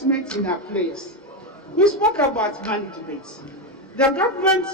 commitment in our players. We spoke about management. The government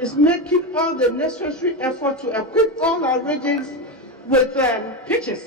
is making all the necessary effort to equip all our regions with pitches.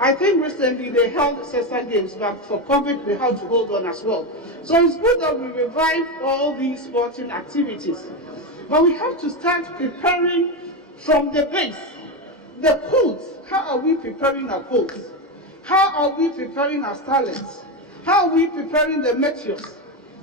I think recently they held CESA games, but for COVID we had to hold on as well. So it's good that we revive all these sporting activities. But we have to start preparing from the base. The codes, how are we preparing our codes? How are we preparing our talents? How are we preparing the meteors?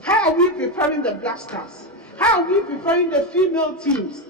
How are we preparing the blasters? How are we preparing the female teams,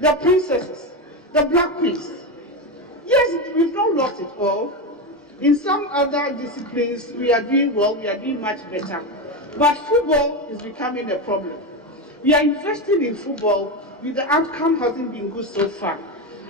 the princesses, the black queens? Yes, we've not lost it all. In some other disciplines, we are doing well, we are doing much better. But football is becoming a problem. We are investing in football, but the outcome hasn't been good so far.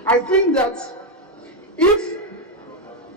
I think that if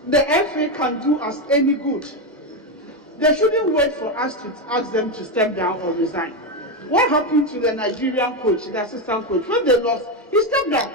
the FA can do us any good, they shouldn't wait for us to ask them to step down or resign. What happened to the Nigerian coach, the assistant coach? When they lost, he stepped down.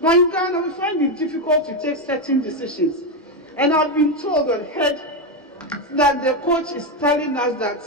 But in Ghana, we find it difficult to take certain decisions. And I've been told and heard that the coach is telling us that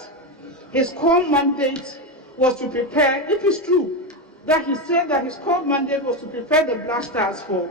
his core mandate was to prepare, if it's true, that he said that his core mandate was to prepare the Blasters for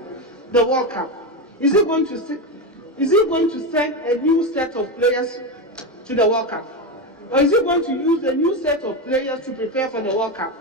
the World Cup. Is he going to send a new set of players to the World Cup? Or is he going to use a new set of players to prepare for the World Cup?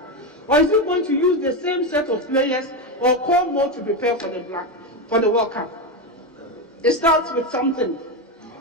Or is he going to use the same set of players or call more to prepare for the World Cup? It starts with something.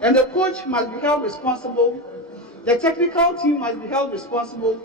And the coach must be held responsible. The technical team must be held responsible.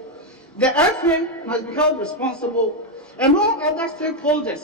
The FA must be held responsible. And all other stakeholders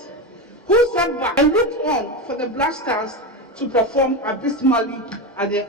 who sat back and looked on for the Blasters to perform abysmally at the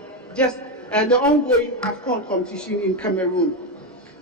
ongoing AFCON competition in Cameroon.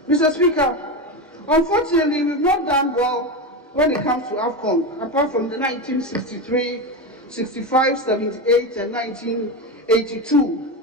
Mr. Speaker, unfortunately, we've not done well when it comes to AFCON, apart from the 1963, 65, 78, and 1982.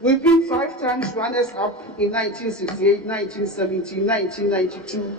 We've been 5 times runners-up in 1968, 1970, 1992,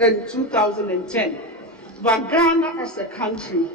and 2010. But Ghana as a country,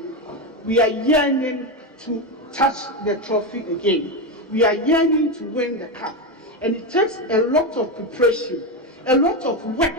we are yearning to touch the trophy again. We are yearning to win the cup. And it takes a lot of preparation, a lot of work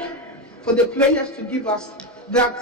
for the players to give us that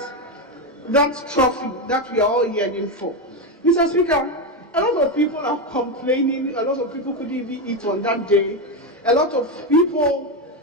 trophy that we are all yearning for. Mr. Speaker, a lot of people are complaining, a lot of people couldn't even eat on that day. A lot of people,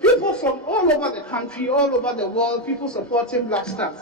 people from all over the country, all over the world, people supporting Blasters.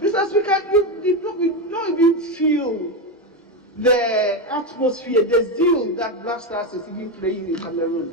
Mr. Speaker, we don't even feel the atmosphere, the zeal that Blasters is even playing in Cameroon.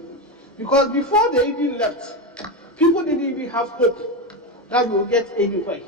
Because before they even left, people didn't even have hope that we will get anywhere.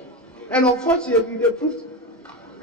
And unfortunately, they proved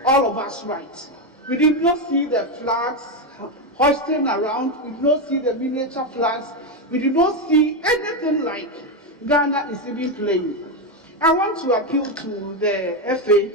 all of us right. We did not see the flags hoisting around. We did not see the miniature flags. We did not see anything like Ghana is even playing. I want to appeal to the FA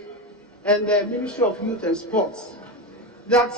and the Ministry of Youth and Sports that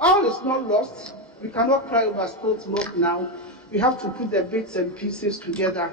all is not lost. We cannot cry over spilled milk now. We have to put the bits and pieces together.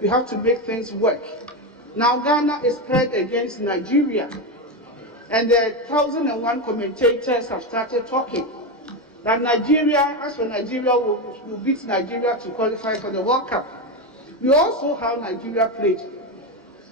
We have to make things work. Now Ghana is paired against Nigeria. And the 1001 commentators have started talking that Nigeria, as for Nigeria, will beat Nigeria to qualify for the World Cup. We also how Nigeria played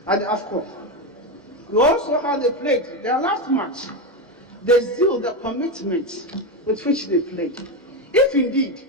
at the AFCON. We also how they played their last match. The zeal, the commitment with which they played. If indeed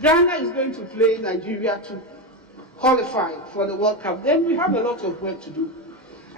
Ghana is going to play Nigeria to qualify for the World Cup, then we have a lot of work to do.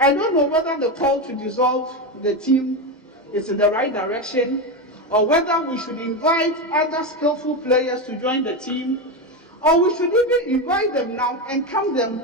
I don't know whether the call to dissolve the team is in the right direction, or whether we should invite other skillful players to join the team, or we should even invite them now and count them,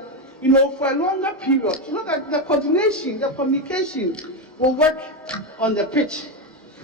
for a longer period, so that the coordination, the communication will work on the pitch.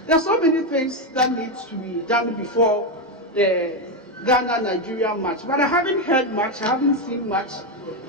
There are so many things that need to be done before the Ghana-Nigeria match, but I haven't heard much, I haven't seen much.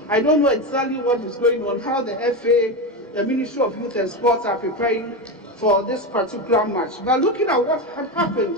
I don't know exactly what is going on, how the FA, the Ministry of Youth and Sports are preparing for this particular match. But looking at what had happened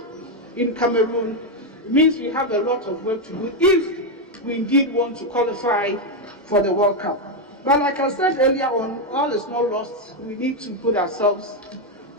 in Cameroon, it means we have a lot of work to do if we indeed want to qualify for the World Cup. But like I said earlier on, all is not lost. We need to put ourselves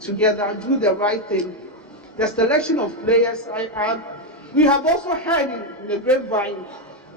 together, do the right thing. The selection of players, We have also heard in the grapevine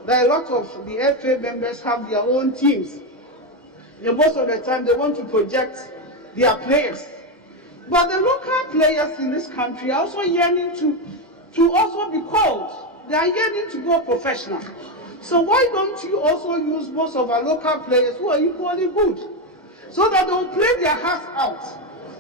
that a lot of the FA members have their own teams. And most of the time they want to project their players. But the local players in this country are also yearning to also be called. They are yearning to go professional. So why don't you also use most of our local players who are equally good, so that they will play their hearts out,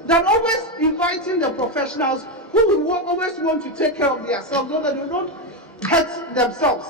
than always inviting the professionals who will always want to take care of themselves so that they don't hurt themselves.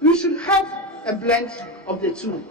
We should have a blend of the two.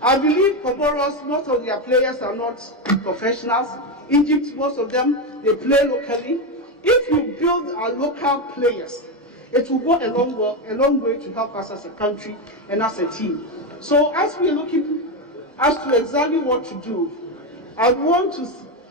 I believe Comoros, most of their players are not professionals. Egypt, most of them, they play locally. If you build our local players, it will go a long way to help us as a country and as a team. So as we're looking as to exactly what to do, I want to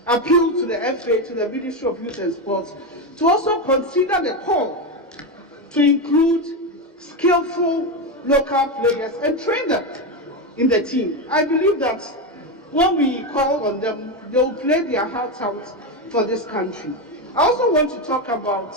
appeal to the FA, to the Ministry of Youth and Sports, to also consider the call to include skillful local players and train them in the team. I believe that when we call on them, they will play their hearts out for this country. I also want to talk about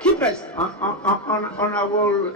keepers. Honorable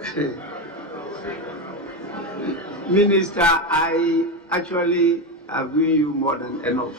Minister, I actually agree you more than enough.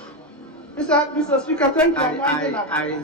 Mr. Speaker, thank you. I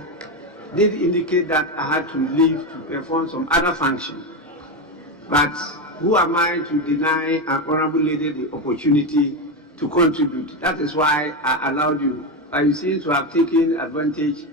did indicate that I had to leave to perform some other function. But who am I to deny an honorable lady the opportunity to contribute? That is why I allowed you. You seem to have taken advantage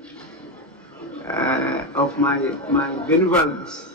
of my benevolence.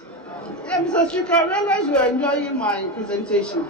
Yeah, Mr. Speaker, I realize you are enjoying my presentation.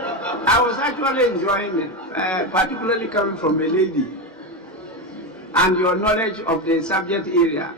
I was actually enjoying it, particularly coming from a lady. And your knowledge of the subject area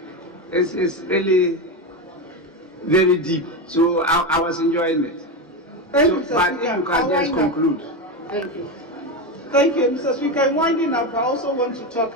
is really very deep. So I was enjoying it. Thank you, Mr. But Speaker. if you can just conclude. Thank you. Thank you, Mr. Speaker. In winding up, I also want to talk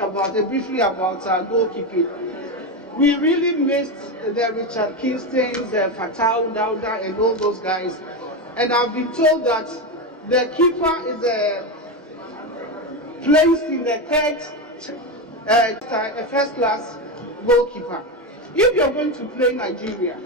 briefly about goalkeeping. We really missed the Richard Kingstons, the Fatau Dauda, and all those guys. And I've been told that the keeper is placed in the first-class goalkeeper. If you're going to play Nigeria,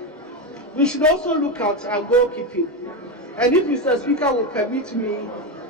we should also look at our goalkeeping. And if Mr. Speaker will permit me,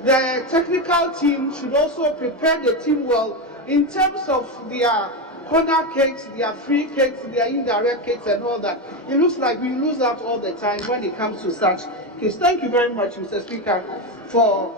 the technical team should also prepare the team well in terms of their corner kicks, their free kicks, their indirect kicks and all that. It looks like we lose out all the time when it comes to such kicks. Thank you very much, Mr. Speaker, for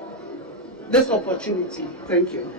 this opportunity. Thank you.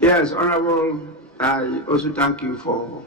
Yes, Honorable, I also thank you for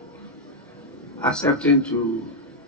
accepting to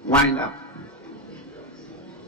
wind up.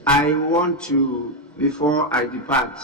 I want to, before I depart,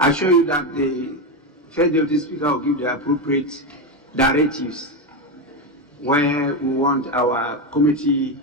assure you that the First Deputy Speaker will give the appropriate directives where we want our committee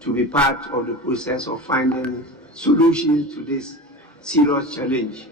to be part of the process of finding solutions to this serious challenge.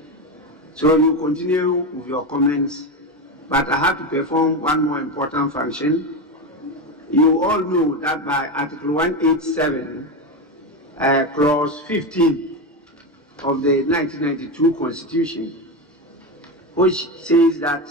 So you continue with your comments, but I have to perform one more important function. You all know that by Article 187, Clause 15 of the 1992 Constitution, which says that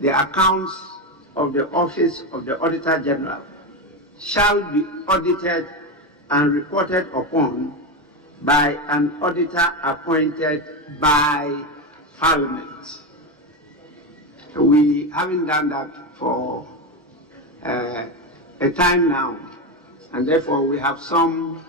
the accounts of the Office of the Auditor General shall be audited and reported upon by an auditor appointed by Parliament. We haven't done that for a time now, and therefore we have some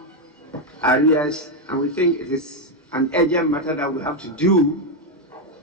areas, and we think it is an urgent matter that we have to do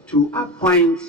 to appoint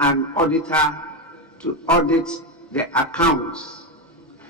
an auditor to audit the accounts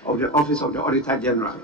of the Office of the Auditor General.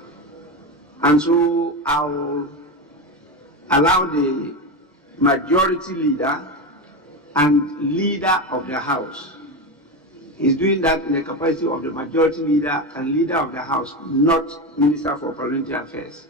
And so I will allow the majority leader and leader of the House. He's doing that in the capacity of the majority leader and leader of the House, not Minister for Parliamentary Affairs.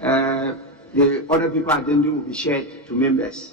The other people agenda will be shared to members.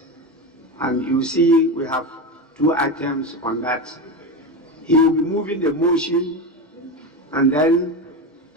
And you see we have 2 items on that. He will be moving the motion, and then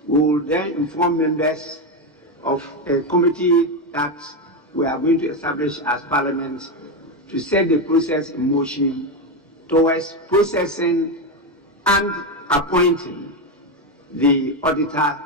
we will then inform members of a committee that we are going to establish as Parliament to set the process in motion towards processing and appointing the auditor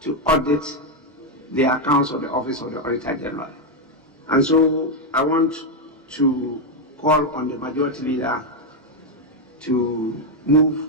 to audit the accounts of the Office of the Auditor General. And so I want to call on the Majority Leader to move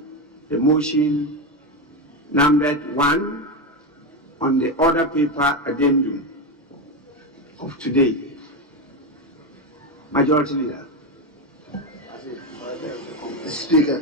the motion numbered 1 on the order paper addendum of today. Majority Leader. Speaker,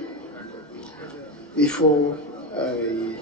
before I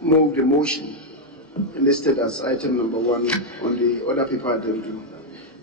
move the motion listed as item number 1 on the order paper addendum,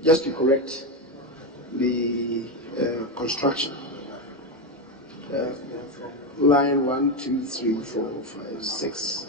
just to correct the construction. Line 1, 2, 3, 4, 5, 6.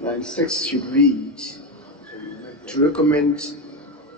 Line 6 should read, to recommend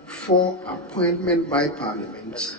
for appointment by Parliament.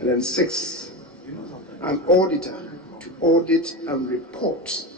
And then 6, an auditor to audit and report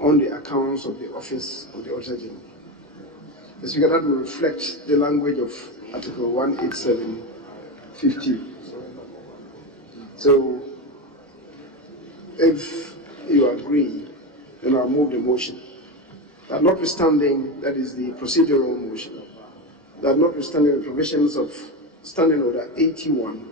on the accounts of the Office of the Auditor General. The Speaker, that will reflect the language of Article 187(50). So, if you agree, then I'll move the motion. That notwithstanding, that is the procedural motion, that notwithstanding the provisions of Standing Order 81,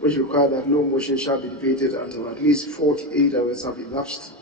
which require that no motion shall be debated until at least 48 hours have elapsed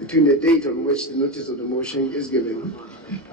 between the date on which the notice of the motion is given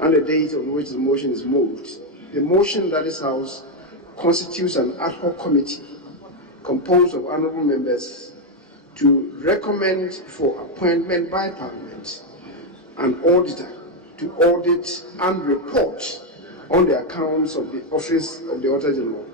and the date on which the motion is moved. The motion that is housed constitutes an ad hoc committee composed of honourable members to recommend for appointment by Parliament an auditor to audit and report on the accounts of the Office of the Auditor General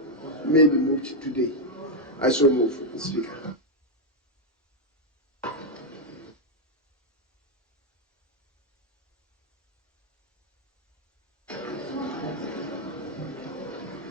may be moved today. I so move, Mr. Speaker.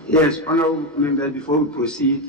Yes, honourable members, before we proceed,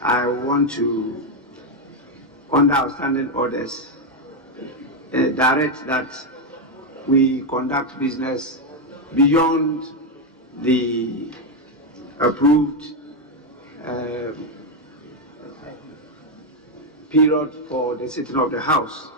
I want to, under our standing orders, direct that we conduct business beyond the approved period for the sitting of the House.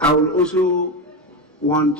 I will also want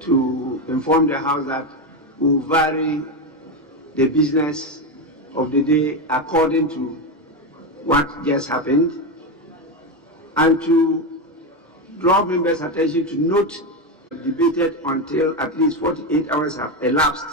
to inform the House that we will vary the business of the day according to what just happened, and to draw members' attention to note debated until at least 48 hours have elapsed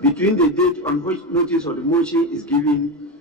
between the date on which notice of the motion is given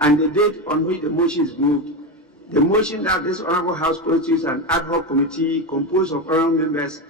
and the date on which the motion is moved. The motion that this Honourable House constitutes an ad hoc committee composed of honourable members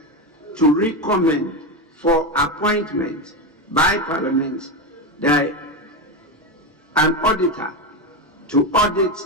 to recommend for appointment by Parliament an auditor to audit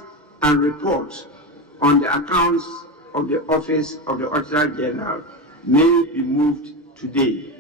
and report on the accounts of the Office of the Auditor General may be moved today.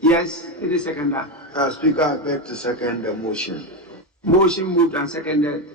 Yes, it is seconded. Speaker, I beg to second the motion. Motion moved and seconded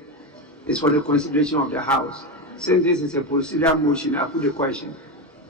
is for the consideration of the House. Since this is a procedural motion, I put the question.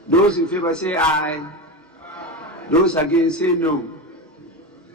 Those in favor say aye. Those against say no.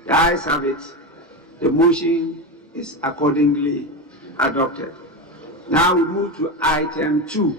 The ayes have it. The motion is accordingly adopted. Now we move to item 2.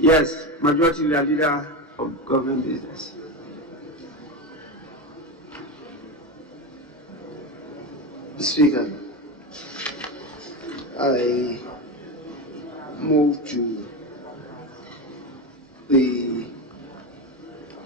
Yes, Majority Leader of Government Business. Speaker, I move to the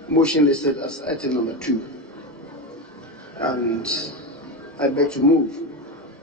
motion listed as item number 2, and I beg to move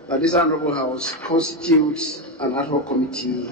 that this Honourable House constitutes an ad hoc committee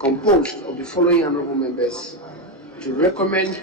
composed of the following honourable members to recommend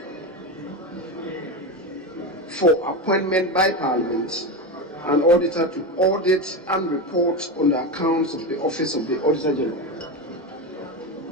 for appointment by Parliament an auditor to audit and report on the accounts of the Office of the Auditor General.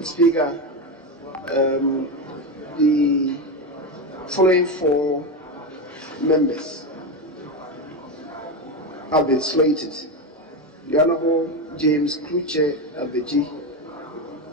Speaker, the following 4 members have been slated: the Honourable James Kluche Abeji,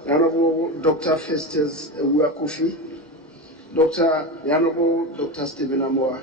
the Honourable Dr. Festus Ewuakofi, The Honorable Dr. Stephen Amoa,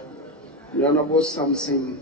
the Honorable Samson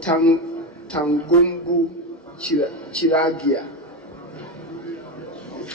Tangumbu Chiragia.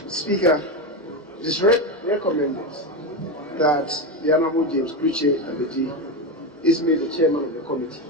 Speaker, it is recommended that the Honorable James Kruche Abeji is made the chairman of the committee.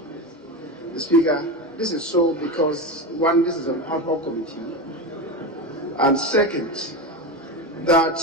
The Speaker, this is so because, one, this is an ad hoc committee, and second, that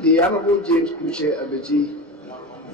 the Honorable James Kruche Abeji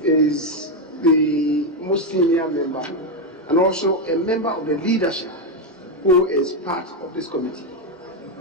is the most senior member and also a member of the leadership who is part of this committee.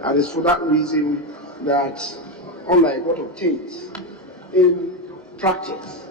And it's for that reason that, unlike what obtains in practice,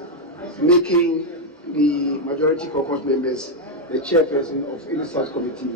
making the majority caucus members the chairperson of any such committee,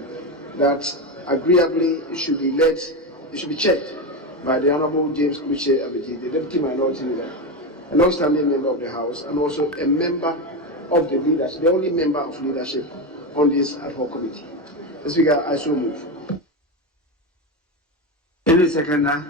that agreeably it should be chaired by the Honorable James Kruche Abeji, the Deputy Minority Leader, an outstanding member of the House, and also a member of the leadership, the only member of leadership on this ad hoc committee. Mr. Speaker, I so move. Any seconder?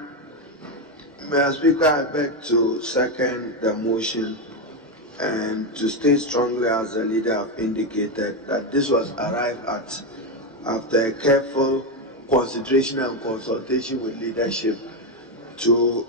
Mr. Speaker, I beg to second the motion and to state strongly, as the leader have indicated, that this was arrived at after a careful consideration and consultation with leadership to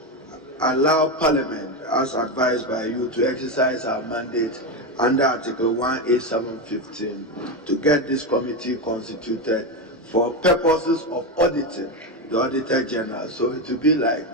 allow Parliament, as advised by you, to exercise our mandate under Article 18715 to get this committee constituted for purposes of auditing the Auditor General. So it will be like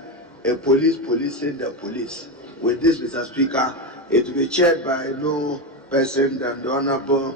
a police policing the police. With this, Mr. Speaker, it will be chaired by no person than the Honorable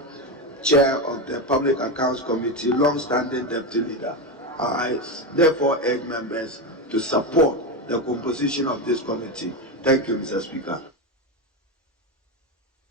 Chair of the Public Accounts Committee, long-standing Deputy Leader. I therefore urge members to support the composition of this committee. Thank you, Mr. Speaker.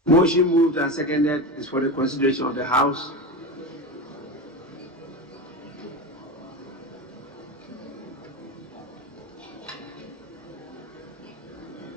Motion moved and seconded is for the consideration of the House.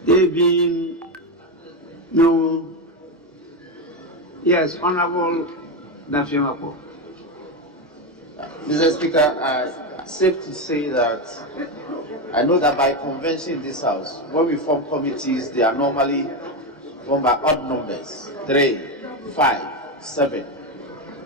There being no, yes, Honorable Dafiamako. Mr. Speaker, safe to say that I know that by convention in this House, when we form committees, they are normally formed by odd numbers, 3, 5, 7.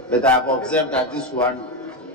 But I have observed that this one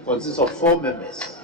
consists of 4 members.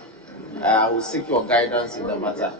I will seek your guidance in the matter.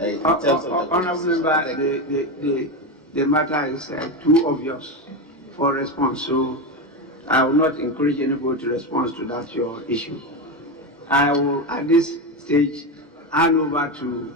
In terms of the Honorable Member, the matter is too obvious for response, so I will not encourage anybody to respond to that your issue. I will, at this stage, hand over to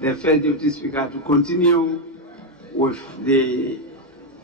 the First Deputy Speaker to continue with the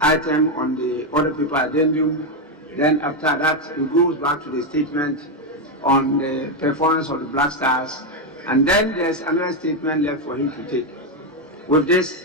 item on the other paper addendum. Then after that, it goes back to the statement on the performance of the Black Stars, and then there's another statement left for him to take. With this,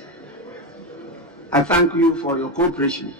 I thank you for your cooperation.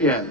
Yes.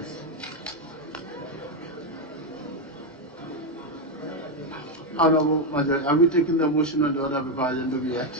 Honorable Majority, have we taken the motion on the other paper addendum yet?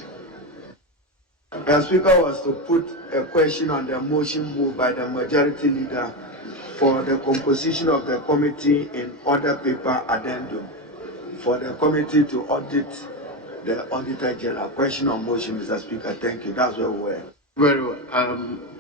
The Speaker was to put a question on the motion moved by the Majority Leader for the composition of the committee in other paper addendum for the committee to audit the Auditor General. Question on motion, Mr. Speaker. Thank you. That's where we were. Very well.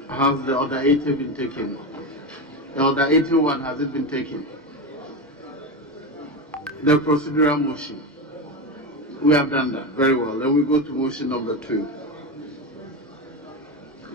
Has the other 80 been taken? The other 81, has it been taken? The procedural motion. We have done that. Very well. Then we go to motion number 2.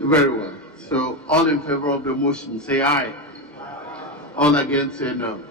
Very well. So all in favor of the motion, say aye. All against, say no.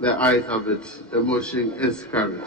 The ayes have it. The motion is carried.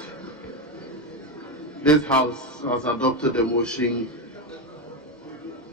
This House has adopted a motion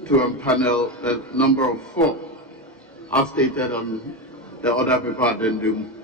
to empanel the number of 4 as stated on the other paper addendum,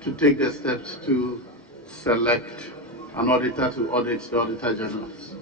to take the steps to select an auditor to audit the Auditor Generals.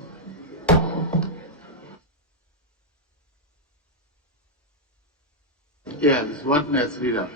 Yes, what next, leader?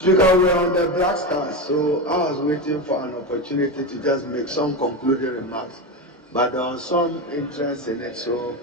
Speaker, we're on the Black Stars, so I was waiting for an opportunity to just make some concluding remarks, but there was some interest in it, so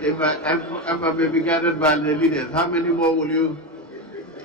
if I may be guided by the leaders, how many more will you?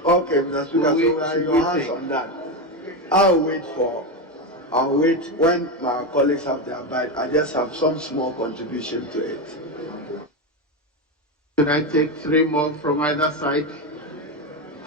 Okay, Mr. Speaker, so we are in your hands on that. I'll wait when my colleagues have their bite. I just have some small contribution to it. Should I take 3 more from either side?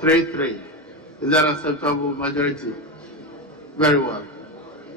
3-3. Is that acceptable majority? Very well.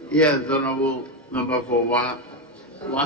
Yes, Honorable Member for Wa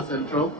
Central.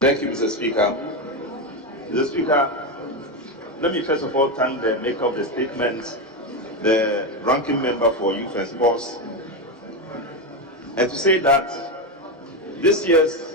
Thank you, Mr. Speaker. Mr. Speaker, let me first of all thank the maker of the statement, the ranking member for Youth and Sports, and to say that this year's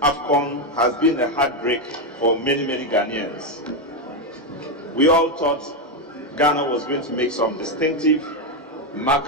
AFCON has been a heartbreak for many, many Ghanaians. We all thought Ghana was going to make some distinctive mark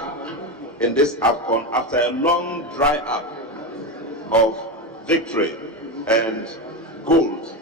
in this AFCON after a long dry up of victory and gold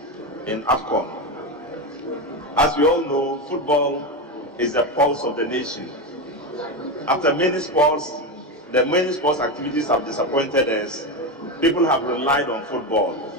in AFCON. As we all know, football is the pulse of the nation. After many sports, the many sports activities have disappointed us. People have relied on football,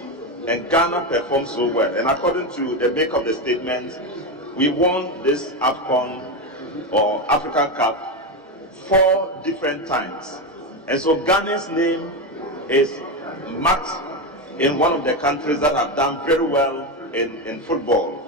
and Ghana performed so well. And according to the make of the statement, we won this AFCON or African Cup 4 different times. And so Ghana's name is marked in one of the countries that have done very well in football.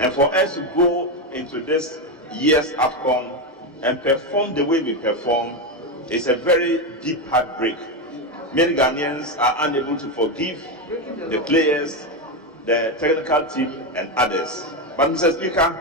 And for us to go into this year's AFCON and perform the way we perform is a very deep heartbreak. Many Ghanaians are unable to forgive the players, the technical team, and others. But Mr. Speaker,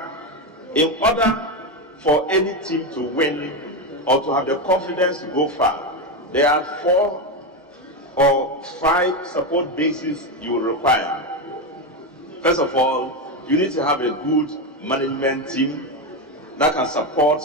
in order for any team to win or to have the confidence to go far, there are 4 or 5 support bases you will require. First of all, you need to have a good management team that can support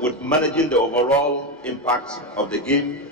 with managing the overall impact of the game.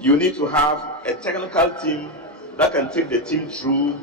You need to have a technical team that can take the team through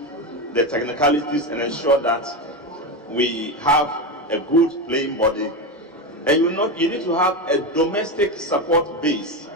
the technicalities and ensure that we have a good playing body. And you need to have a domestic support base.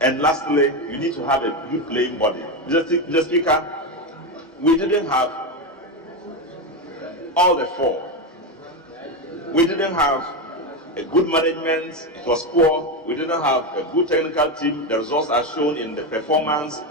And lastly, you need to have a good playing body. Mr. Speaker, we didn't have all the 4. We didn't have a good management, it was poor. We didn't have a good technical team, the results are shown in the performance.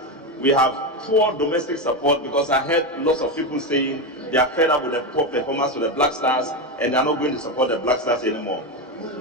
We have poor domestic support, because I heard lots of people saying they are fed up with the poor performance of the Black Stars and they are not going to support the Black Stars anymore.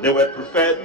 They were preferred,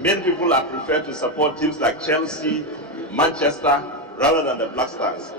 many people are preferred to support teams like Chelsea, Manchester, rather than the Black Stars.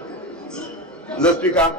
Mr. Speaker,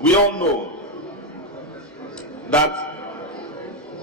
we all know that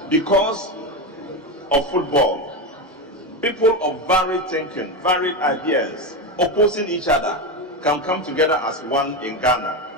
because of football, people of varied thinking, varied ideas, opposing each other, can come together as one in Ghana.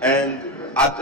And at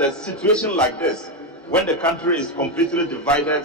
a situation like this, when the country is completely divided,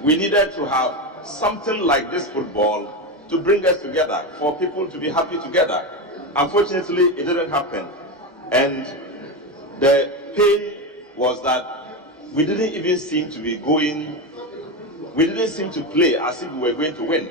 we needed to have something like this football to bring us together, for people to be happy together. Unfortunately, it didn't happen. And the pain was that we didn't even seem to be going, we didn't seem to play as if we were going to win.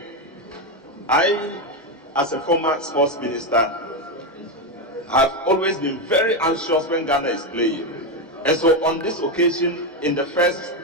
I, as a former sports minister, have always been very anxious when Ghana is playing. And so on this occasion, in the first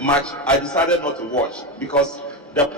match, I decided not to watch, because the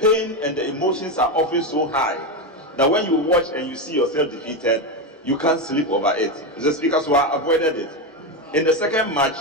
pain and the emotions are often so high that when you watch and you see yourself defeated, you can't sleep over it. Mr. Speaker, so I avoided it. In the second match,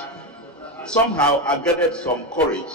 somehow I gathered some courage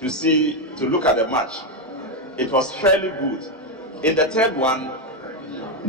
to look at the match. It was fairly good. In the third one,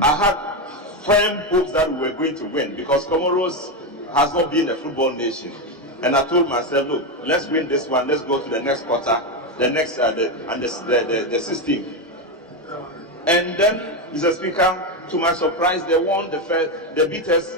I had firm hopes that we were going to win, because Comoros has not been a football nation. And I told myself, look, let's win this one. Let's go to the next quarter, the 16th. And then, Mr. Speaker, to my surprise, they won the first. They beat us.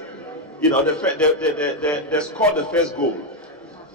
They scored the first goal,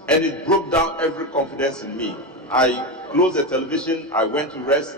and it broke down every confidence in me. I closed the television. I went to rest,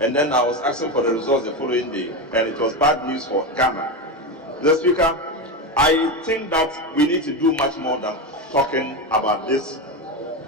and then I was asking for the results the following day, and it was bad news for Ghana. Mr. Speaker, I think that we need to do much more than talking about this,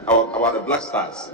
about the Black Stars.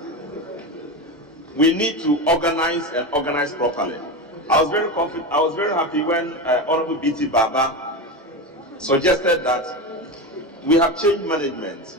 We need to organize and organize properly. I was very confident. I was very happy when Honorable BT Baba suggested that we have changed management.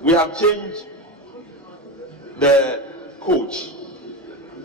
We have changed the coach.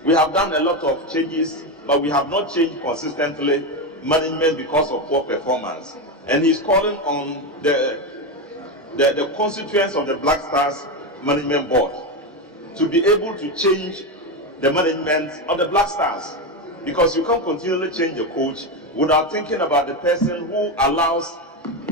We have done a lot of changes, but we have not changed consistently management because of poor performance. And he's calling on the constituents of the Black Stars Management Board to be able to change the management of the Black Stars, because you can't continually change the coach without thinking about the person who allows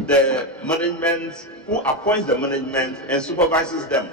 the management, who appoints the management and supervises them.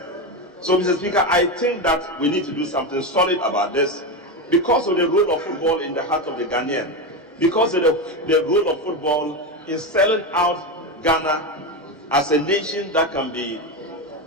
So, Mr. Speaker, I think that we need to do something solid about this because of the role of football in the heart of the Ghanaian, because of the role of football in selling out Ghana as a nation that can be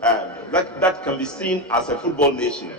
that can be seen as a football nation.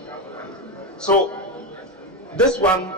So this one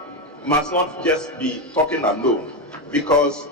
must not just be talking alone, because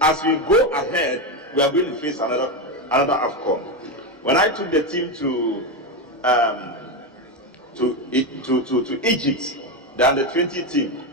as we go ahead, we are going to face another AFCON. When I took the team to Egypt, the under-20 team,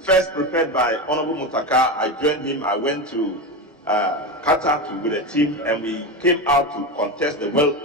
first prepared by Honorable Mutaka, I joined him. I went to Qatar with the team, and we came out to contest the world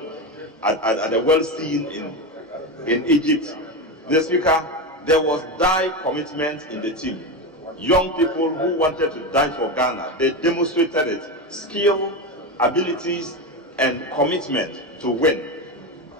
at the world scene in Egypt. Mr. Speaker, there was die commitment in the team. Young people who wanted to die for Ghana. They demonstrated it, skill, abilities, and commitment to win.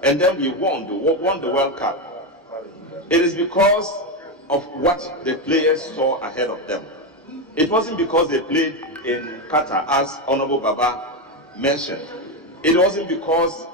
And then we won the World Cup. It is because of what the players saw ahead of them. It wasn't because they played in Qatar, as Honorable Baba mentioned. It wasn't because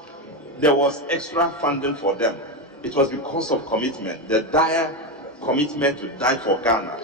there was extra funding for them. It was because of commitment, the dire commitment to die for Ghana.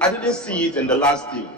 I didn't see it in the last team.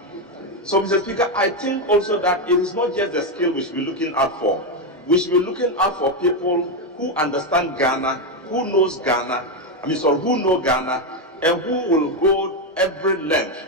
So, Mr. Speaker, I think also that it is not just the skill we should be looking out for. We should be looking out for people who understand Ghana, who knows Ghana, who know Ghana, and who will go every length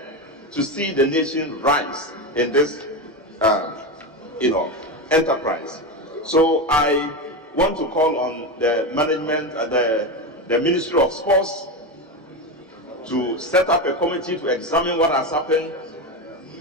to see the nation rise in this, enterprise. So I want to call on the management, the Ministry of Sports, to set up a committee to examine what has happened,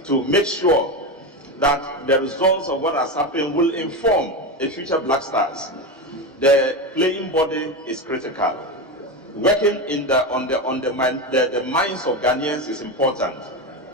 to make sure that the results of what has happened will inform a future Black Stars. The playing body is critical. Working on the minds of Ghanaians is important.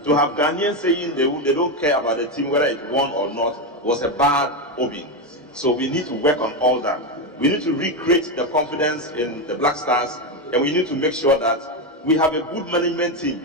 To have Ghanaians saying they don't care about the team, whether it won or not, was a bad omen. So we need to work on all that. We need to recreate the confidence in the Black Stars, and we need to make sure that we have a good management team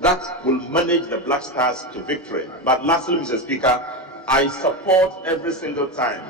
that will manage the Black Stars to victory. But lastly, Mr. Speaker, I support every single time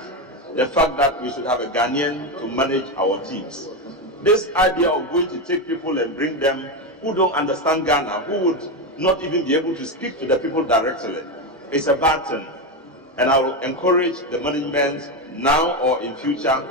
the fact that we should have a Ghanaian to manage our teams. This idea of going to take people and bring them who don't understand Ghana, who would not even be able to speak to the people directly, is a bad thing. And I will encourage the management now or in future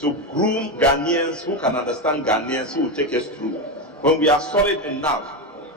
to groom Ghanaians who can understand Ghanaians, who will take us through. When we are solid enough,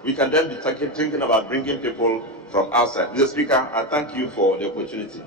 we can then be thinking about bringing people from outside. Mr. Speaker, I thank you for the opportunity.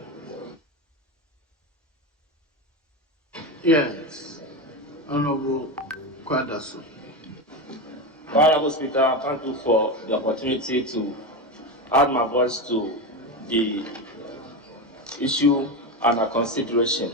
Yes, Honorable Kwadaso. Honorable Speaker, thank you for the opportunity to add my voice to the issue under consideration.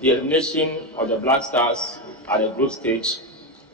The elimination of the Black Stars at the group stage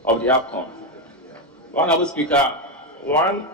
of the AFCON. Honorable Speaker, one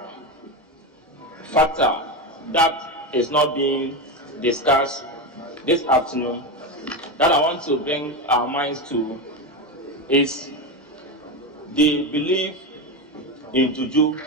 factor that is not being discussed this afternoon that I want to bring our minds to is the belief in juju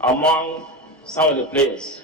among some of the players.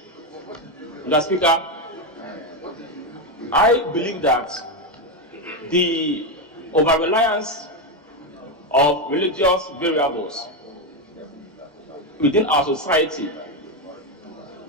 Mr. Speaker, I believe that the over-reliance of religious variables within our society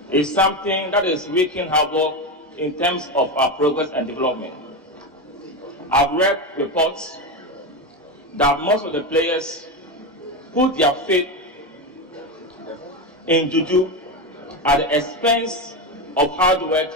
is something that is wreaking havoc in terms of our progress and development. I've read reports that most of the players put their faith in juju at the expense of hard work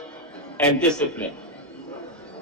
and discipline.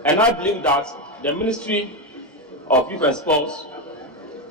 And I believe that the Ministry of Youth and Sports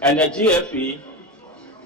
and the GFE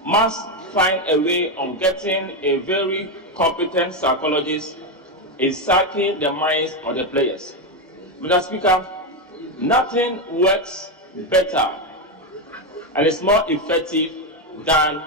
must find a way of getting a very competent psychologist in searching the minds of the players. Mr. Speaker, nothing works better and is more effective than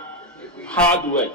hard work.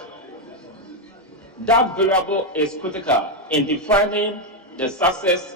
That variable is critical in defining the success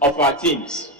of our teams.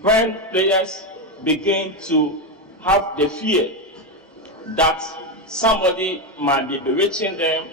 When players begin to have the fear that somebody might be bewitching them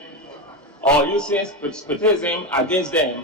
or using spiritism against them,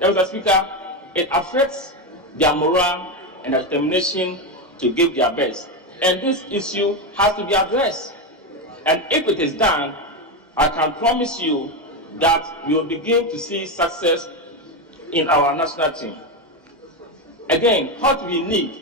then, Mr. Speaker, it affects their morale and their determination to give their best. And this issue has to be addressed. And if it is done, I can promise you that we will begin to see success in our national team. Again, what we need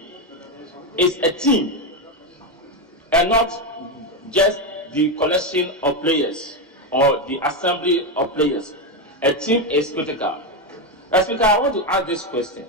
is a team and not just the collection of players or the assembly of players. A team is critical. Mr. Speaker, I want to ask this question.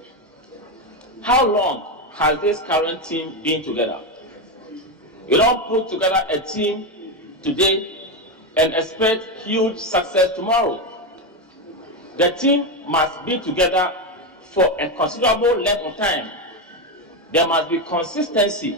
How long has this current team been together? You don't put together a team today and expect huge success tomorrow. The team must be together for a considerable length of time. There must be consistency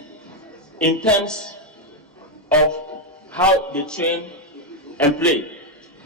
in terms of how they train and play.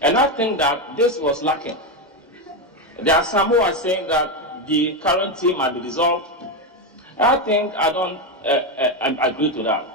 And I think that this was lacking. There are some who are saying that the current team might be dissolved. I think I don't agree to that.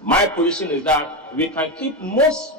My position is that we can keep most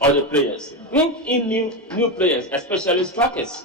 of the players, bring in new players, especially strikers.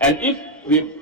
And if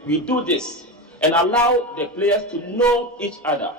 we do this and allow the players to know each other,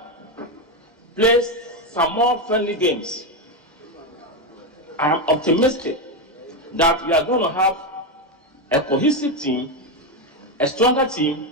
play some more friendly games, I am optimistic that we are going to have a cohesive team, a stronger team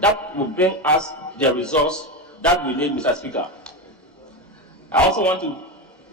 that will bring us the results that we need, Mr. Speaker. I also want to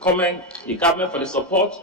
commend the government for the support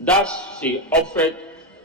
that she offered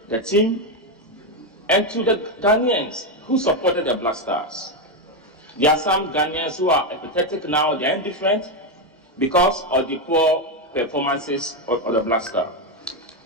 the team and to the Ghanaians who supported the Black Stars. There are some Ghanaians who are apathetic now, they are indifferent because of the poor performances of the Black Star.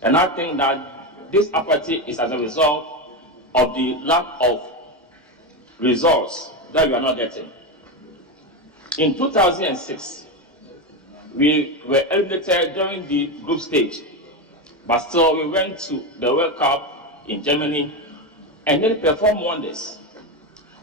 And I think that this apathy is as a result of the lack of results that we are not getting. In 2006, we were eliminated during the group stage, but still we went to the World Cup in Germany and then performed wonders.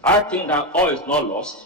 I think that all is not lost.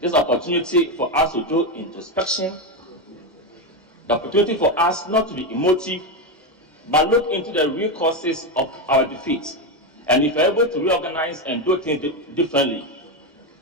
This opportunity for us to do introspection, the opportunity for us not to be emotive, but look into the real causes of our defeat. And if we're able to reorganize and do things differently,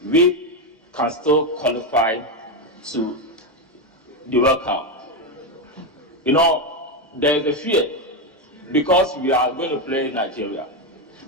we can still qualify to the World Cup. You know, there is a fear because we are going to play Nigeria.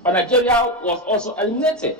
But Nigeria was also eliminated.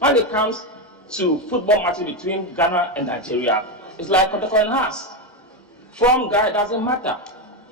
When it comes to football matches between Ghana and Nigeria, it's like a coin house. From guy doesn't matter.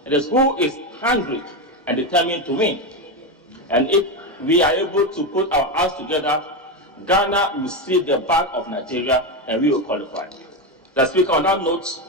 It is who is hungry and determined to win. And if we are able to put our hearts together, Ghana will see the back of Nigeria and we will qualify. The Speaker, on that note,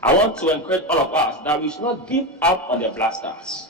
I want to encourage all of us that we should not give up on the Black Stars.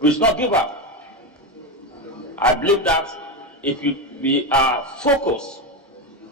We should not give up. I believe that if we are focused,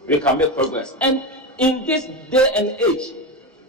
we can make progress. And in this day and age,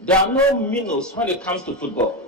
there are no minnows when it comes to football.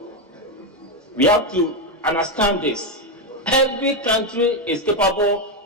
We have to understand this. Every country is capable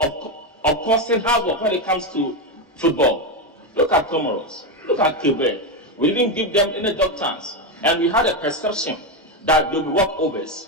of causing havoc when it comes to football. Look at Comoros. Look at Quebec. We didn't give them any doctors. And we had a perception that they'll be walkovers.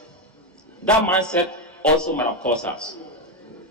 That mindset also might have caused us.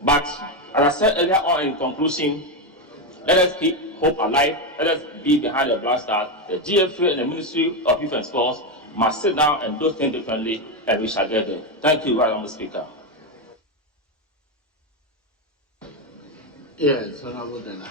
But as I said earlier on in conclusion, let us keep hope alive. Let us be behind the Black Stars. The GFA and the Ministry of Youth and Sports must sit down and do things differently, and we shall get there. Thank you, Madam Speaker. Yes, Honorable Dana.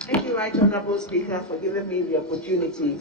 Thank you, Right Honorable Speaker, for giving me the opportunity.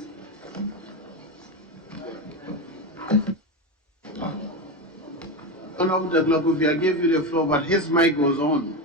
Honorable Deglogovi, I gave you the floor, but his mic goes on.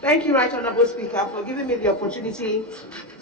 Thank you, Right Honorable Speaker, for giving me the opportunity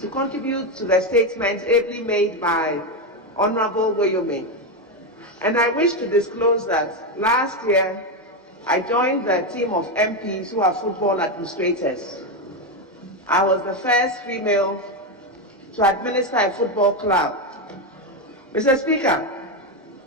to contribute to the statement ably made by Honorable Weyome. And I wish to disclose that last year, I joined the team of MPs who are football administrators. I was the first female to administer a football club. Mr. Speaker,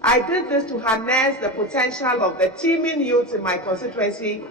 I did this to harness the potential of the teeming youth in my constituency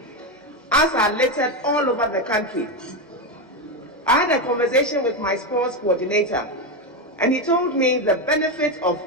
as are littered all over the country. I had a conversation with my sports coordinator, and he told me the benefit of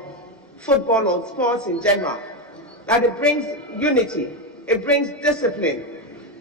football or sports in general, that it brings unity, it brings discipline,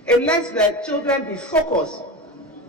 it lets the children be focused.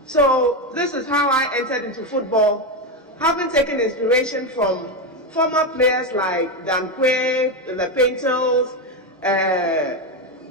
So this is how I entered into football, having taken inspiration from former players like Dan Kwe, the Painters,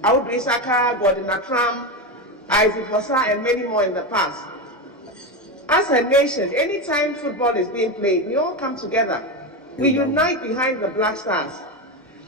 Audu Isaka, Gordon Atram, Isaac Fossa, and many more in the past. As a nation, anytime football is being played, we all come together. We unite behind the Black Stars.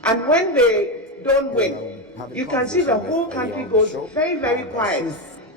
And when they don't win, you can see the whole country goes very, very quiet.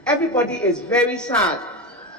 Everybody is very sad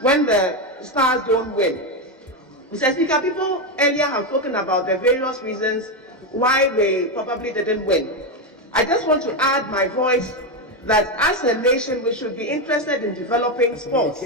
when the Stars don't win. Mr. Speaker, people earlier have spoken about the various reasons why they probably didn't win. I just want to add my voice that as a nation, we should be interested in developing sports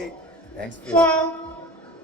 for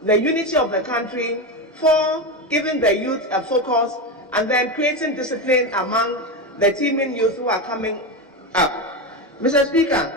the unity of the country, for giving the youth a focus, and then creating discipline among the teeming youth who are coming up. Mr. Speaker,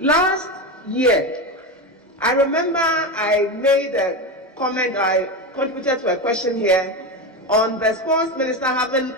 last year, I remember I made a comment, I contributed to a question here on the sports minister having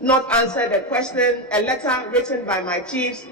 not answered a question, a letter written by my chiefs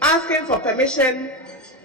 asking for permission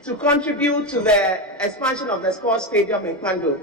to contribute to the expansion of the sports stadium in Kwando.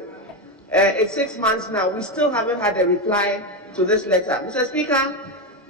It's 6 months now. We still haven't had a reply to this letter. Mr. Speaker,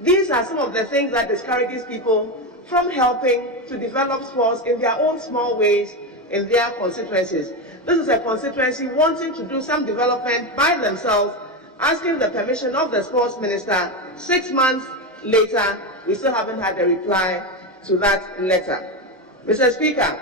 these are some of the things that discourages people from helping to develop sports in their own small ways in their constituencies. This is a constituency wanting to do some development by themselves, asking the permission of the sports minister. 6 months later, we still haven't had a reply to that letter. Mr. Speaker,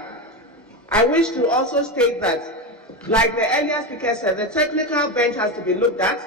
I wish to also state that, like the earlier speaker said, the technical bench has to be looked at,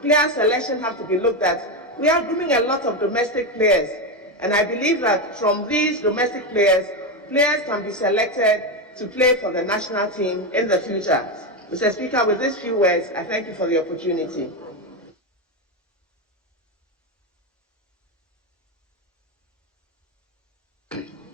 player selection has to be looked at. We are grooming a lot of domestic players, and I believe that from these domestic players, players can be selected to play for the national team in the future. Mr. Speaker, with these few words, I thank you for the opportunity.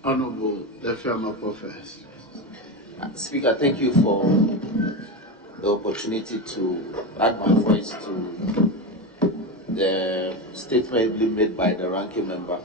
Honorable Defema first. Speaker, thank you for the opportunity to add my voice to the statement made by the ranking member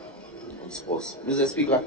on sports. Mr. Speaker,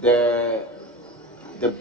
the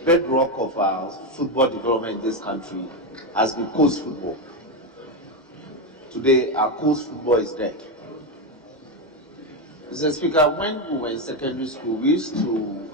bedrock of our football development in this country has been coast football. Today, our coast football is dead. Mr. Speaker, when we were in secondary school, we used to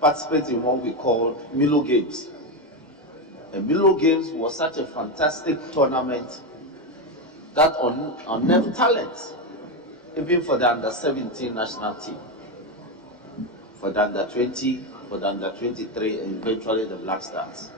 participate in what we called Milo Games. The Milo Games was such a fantastic tournament that unnerved talent, even for the under-17 national team, for the under-20, for the under-23, and eventually the Black Stars.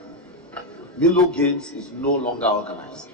Milo Games is no longer organized.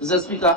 Mr. Speaker,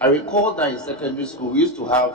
I recall that in secondary school we used to have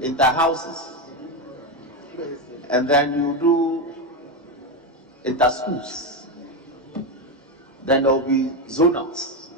inter-houses, and then you do inter-schools, then there will be zonals.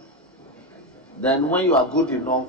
Then when you are good enough,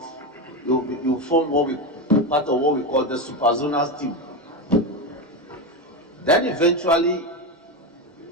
you form part of what we call the super zonals team. Then eventually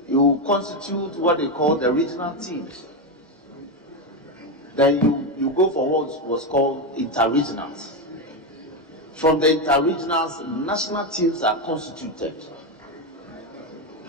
you constitute what they call the regional teams. Then you you go for what was called interregionals. From the interregionals, national teams are constituted.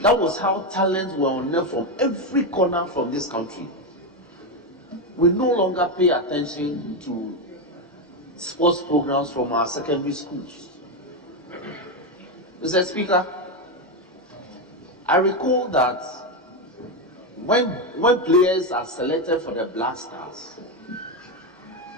That was how talents were unearthed from every corner from this country. We no longer pay attention to sports programs from our secondary schools. Mr. Speaker, I recall that when players are selected for the Black Stars,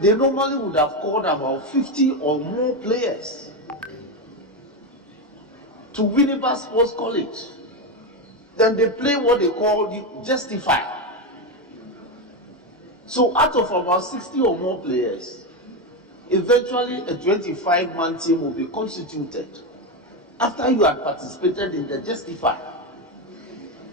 they normally would have called about 50 or more players to Winnipeg Sports College. Then they play what they call the justify. So out of about 60 or more players, eventually a 25-man team will be constituted after you had participated in the justify.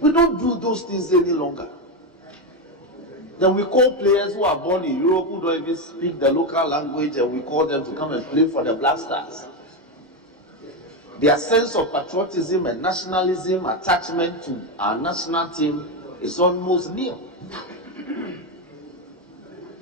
We don't do those things any longer. Then we call players who are born in Europe who don't even speak the local language, and we call them to come and play for the Black Stars. Their sense of patriotism and nationalism, attachment to our national team is almost nil.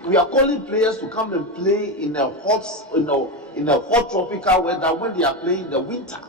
We are calling players to come and play in a hot tropical weather when they are playing in the winter.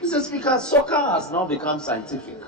Mr. Speaker, soccer has now become scientific.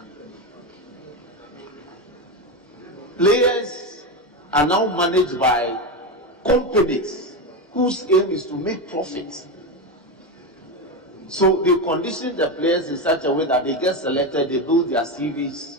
Players are now managed by companies whose aim is to make profit. So they condition the players in such a way that they get selected, they build their CVs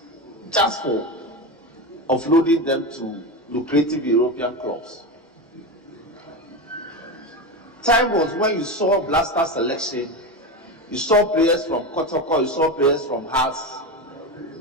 just for offloading them to lucrative European clubs. Time was when you saw Blaster selection, you saw players from Kotoko, you saw players from Hearts,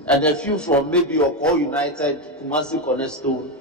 and a few from maybe Oko United, Kumasi Cornerstone,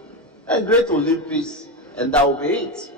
and Great Olympics, and that will be it.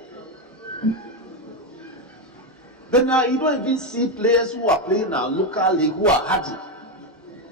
But now you don't even see players who are playing in our local league who are hardy,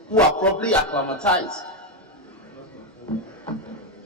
who are properly acclimatized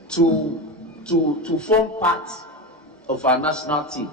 to form part of our national team.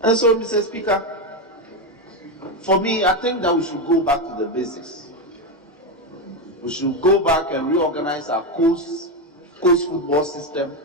And so, Mr. Speaker, for me, I think that we should go back to the basics. We should go back and reorganize our coast football system,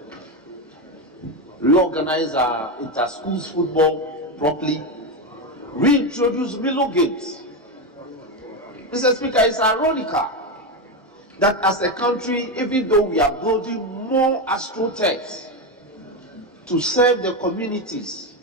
reorganize our inter-schools football properly, reintroduce Milo games. Mr. Speaker, it's ironical that as a country, even though we are building more astroturfs to serve the communities,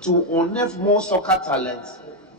to unearth more soccer talent,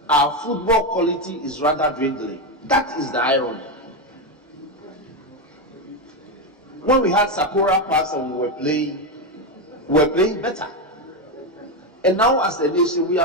our football quality is rather dwindling. That is the irony. When we had Sakura Pass and we were playing better. And now as a nation, we have